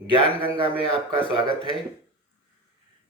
ज्ञान गंगा में आपका स्वागत है।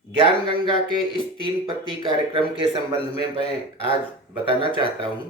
ज्ञान गंगा के इस 3 पत्ती कार्यक्रम के संबंध में मैं आज बताना चाहता हूँ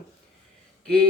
कि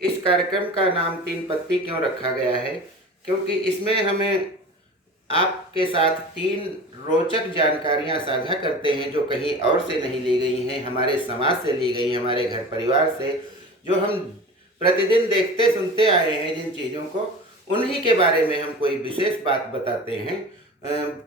इस कार्यक्रम का नाम 3 पत्ती क्यों रखा गया है, क्योंकि इसमें हमें आपके साथ 3 रोचक जानकारियाँ साझा करते हैं जो कहीं और से नहीं ली गई हैं, हमारे समाज से ली गई, हमारे घर परिवार से, जो हम प्रतिदिन देखते सुनते आए हैं जिन चीज़ों को, उन्हीं के बारे में हम कोई विशेष बात बताते हैं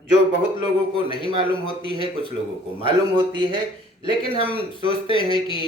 जो बहुत लोगों को नहीं मालूम होती है, कुछ लोगों को मालूम होती है। लेकिन हम सोचते हैं कि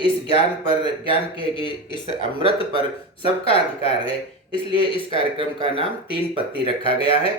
इस ज्ञान पर, ज्ञान के इस अमृत पर सबका अधिकार है, इसलिए इस कार्यक्रम का नाम 3 पत्ती रखा गया है।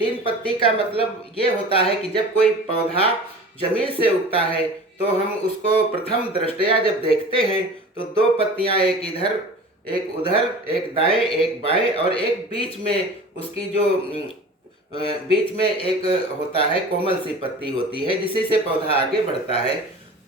3 पत्ती का मतलब ये होता है कि जब कोई पौधा जमीन से उगता है तो हम उसको प्रथम दृष्टया जब देखते हैं तो 2 पत्तियां, एक इधर एक उधर, एक दाएं एक बाएं और एक बीच में उसकी जो बीच में एक होता है कोमल सी पत्ती होती है जिसी से पौधा आगे बढ़ता है।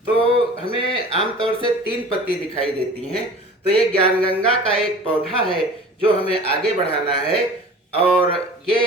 तो हमें आमतौर से 3 पत्ती दिखाई देती हैं। तो ये ज्ञान गंगा का एक पौधा है जो हमें आगे बढ़ाना है और ये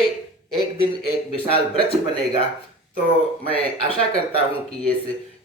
एक दिन एक विशाल वृक्ष बनेगा। तो मैं आशा करता हूँ कि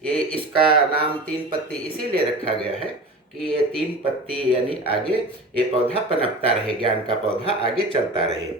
ये इसका नाम 3 पत्ती इसीलिए रखा गया है कि ये 3 पत्ती यानी आगे ये पौधा पनपता रहे, ज्ञान का पौधा आगे चलता रहे।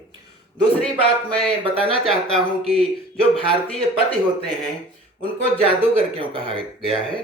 दूसरी बात मैं बताना चाहता हूँ कि जो भारतीय पति होते हैं उनको जादूगर क्यों कहा गया है।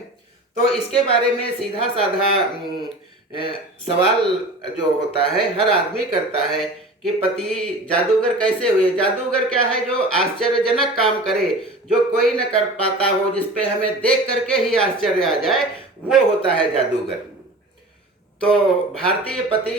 तो इसके बारे में सीधा साधा सवाल जो होता है हर आदमी करता है कि पति जादूगर कैसे हुए। जादूगर क्या है? जो आश्चर्यजनक काम करे, जो कोई न कर पाता हो, जिसपे हमें देख करके ही आश्चर्य आ जाए, वो होता है जादूगर। तो भारतीय पति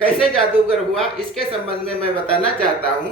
कैसे जादूगर हुआ, इसके संबंध में मैं बताना चाहता हूं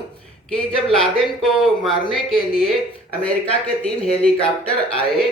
कि जब लादेन को मारने के लिए अमेरिका के 3 हेलीकॉप्टर आए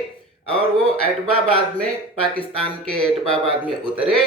और वो एटबाबाद में, पाकिस्तान के एटबाबाद में उतरे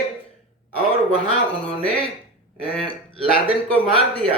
और वहां उन्होंने लादेन को मार दिया,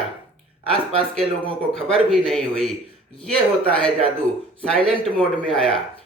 आसपास के लोगों को खबर भी नहीं हुई। ये होता है जादू, साइलेंट मोड में आया।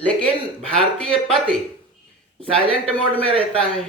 लेकिन भारतीय पति साइलेंट मोड में रहता है,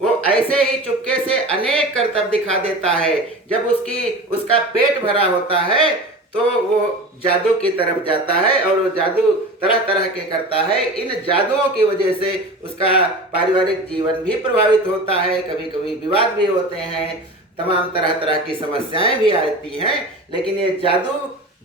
वो ऐसे ही चुपके से अनेक करतब दिखा देता है। जब उसका पेट भरा होता है तो वो जादू की तरफ जाता है और वो जादू तरह तरह के करता है। इन जादुओं की वजह से उसका पारिवारिक जीवन भी प्रभावित होता है, कभी कभी विवाद भी होते हैं, तमाम तरह तरह की समस्याएं भी आती हैं। लेकिन ये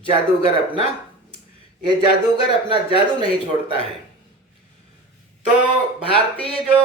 जादूगर अपना जादू नहीं छोड़ता है। तो भारतीय जो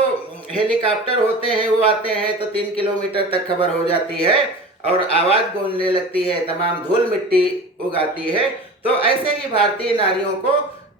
हेलीकॉप्टर होते हैं वो आते हैं तो 3 किलोमीटर तक खबर हो जाती है और आवाज गूंजने लगती है, तमाम धूल मिट्टी उगाती है। तो ऐसे ही भारतीय नारियों को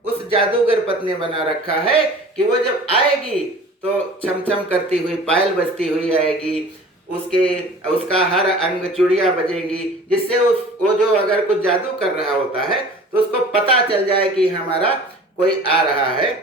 उस जादूगर पत्नी ने बना रखा है कि वो जब आएगी तो छमछम करती हुई, पायल बजती हुई आएगी, उसका हर अंग चूड़ियां बजेंगी, जिससे वो जो अगर कुछ जादू कर रहा होता है तो उसको पता चल जाए कि हमारा कोई आ रहा है।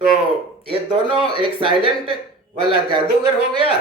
तो ये दोनों, एक साइलेंट वाला जादूगर हो गया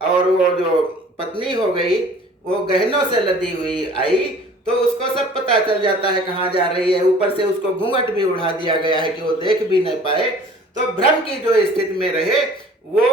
और वो जो पत्नी हो गई वो गहनों से लदी हुई आई, तो उसको सब पता चल जाता है कहाँ जा रही है। ऊपर से उसको घूंघट भी उड़ा दिया गया है कि वो देख भी नहीं पाए। तो भ्रम की जो स्थिति में रहे वो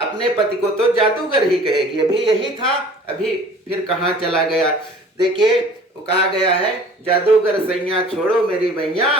अपने पति को तो जादूगर ही कहेगी, अभी यही था, अभी फिर कहाँ चला गया। देखिए वो कहा गया है, जादूगर सैया छोड़ो मेरी मैया,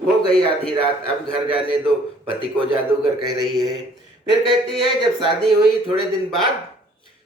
हो गई आधी रात अब घर जाने दो, पति को जादूगर कह रही है। फिर कहती है जब शादी हुई थोड़े दिन बाद,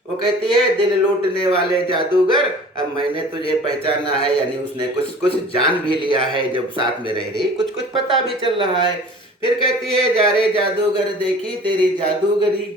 वो कहती है दिल लूटने वाले जादूगर अब मैंने तुझे पहचाना है, यानी उसने कुछ कुछ जान भी लिया है, जब साथ में रह रही कुछ कुछ पता भी चल रहा है। फिर कहती है जा रे जादूगर देखी तेरी जादूगरी,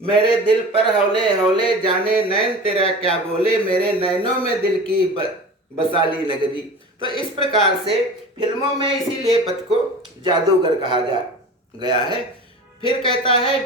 मेरे दिल पर हौले हौले जाने नैन तेरा क्या बोले, मेरे नैनों में दिल की बसाली नगरी। तो इस प्रकार से फिल्मों में इसीलिए पति को जादूगर कहा जा गया है। फिर कहता है,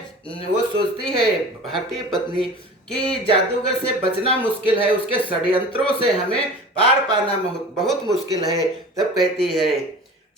वो सोचती है भारतीय पत्नी कि जादूगर से बचना मुश्किल है, उसके षड्यंत्रों से हमें पार पाना बहुत मुश्किल है। तब कहती है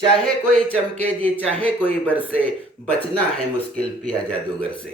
चाहे कोई चमके जी चाहे कोई बरसे, बचना है मुश्किल पिया जादूगर से।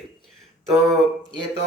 तो ये तो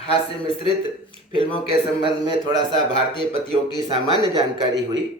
हास्य मिश्रित फिल्मों के संबंध में थोड़ा सा भारतीय पतियों की सामान्य जानकारी हुई।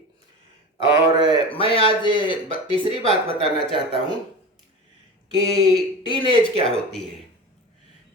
और मैं आज तीसरी बात बताना चाहता हूँ कि टीनेज क्या होती है।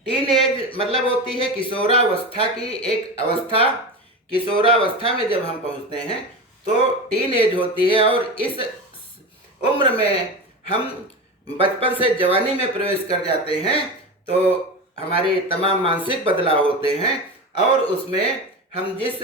टीन एज मतलब होती है किशोरावस्था की एक अवस्था। किशोरावस्था में जब हम पहुंचते हैं तो टीन एज होती है, और इस उम्र में हम बचपन से जवानी में प्रवेश कर जाते हैं तो हमारे तमाम मानसिक बदलाव होते हैं, और उसमें हम जिस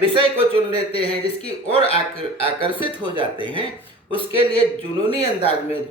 विषय को चुन लेते हैं, जिसकी ओर आकर्षित हो जाते हैं, उसके लिए जुनूनी अंदाज में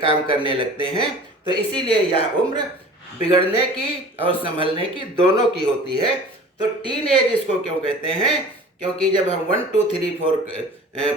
काम करने लगते हैं। तो इसीलिए यह उम्र बिगड़ने की और संभलने की दोनों की होती है। तो टीन एज इसको क्यों कहते हैं? क्योंकि जब हम 1 2 3 4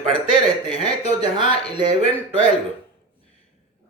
पढ़ते रहते हैं तो जहाँ 11 12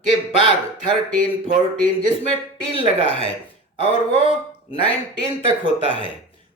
के बाद 13 14 जिसमें टीन लगा है और वो 19 तक होता है,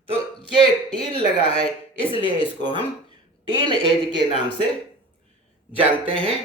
तो ये टीन लगा है, इसलिए इसको हम टीन एज के नाम से जानते हैं।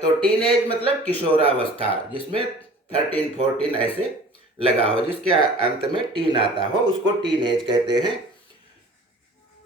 तो टीन एज मतलब किशोरावस्था, जिसमें 13 14 ऐसे लगा हो, जिसके अंत में टीन आता हो, उसको टीन एज कहते हैं।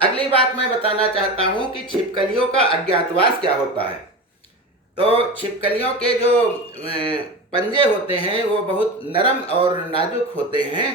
अगली बात मैं बताना चाहता हूं कि छिपकलियों का अज्ञातवास क्या होता है। तो छिपकलियों के जो पंजे होते हैं वो बहुत नरम और नाजुक होते हैं।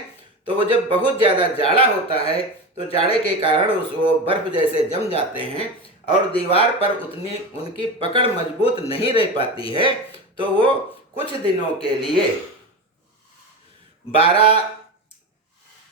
तो वो जब बहुत ज़्यादा जाड़ा होता है तो जाड़े के कारण वो बर्फ जैसे जम जाते हैं और दीवार पर उतनी उनकी पकड़ मजबूत नहीं रह पाती है। तो वो कुछ दिनों के लिए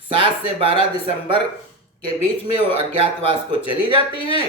7 से 12 दिसंबर के बीच में वो अज्ञातवास को चली जाती हैं,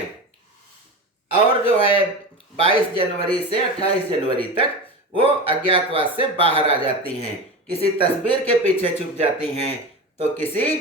और जो है 22 जनवरी से 28 जनवरी तक वो अज्ञातवास से बाहर आ जाती हैं। किसी तस्वीर के पीछे छुप जाती हैं, तो किसी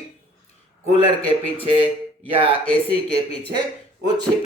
कूलर के पीछे या एसी के पीछे वो छिप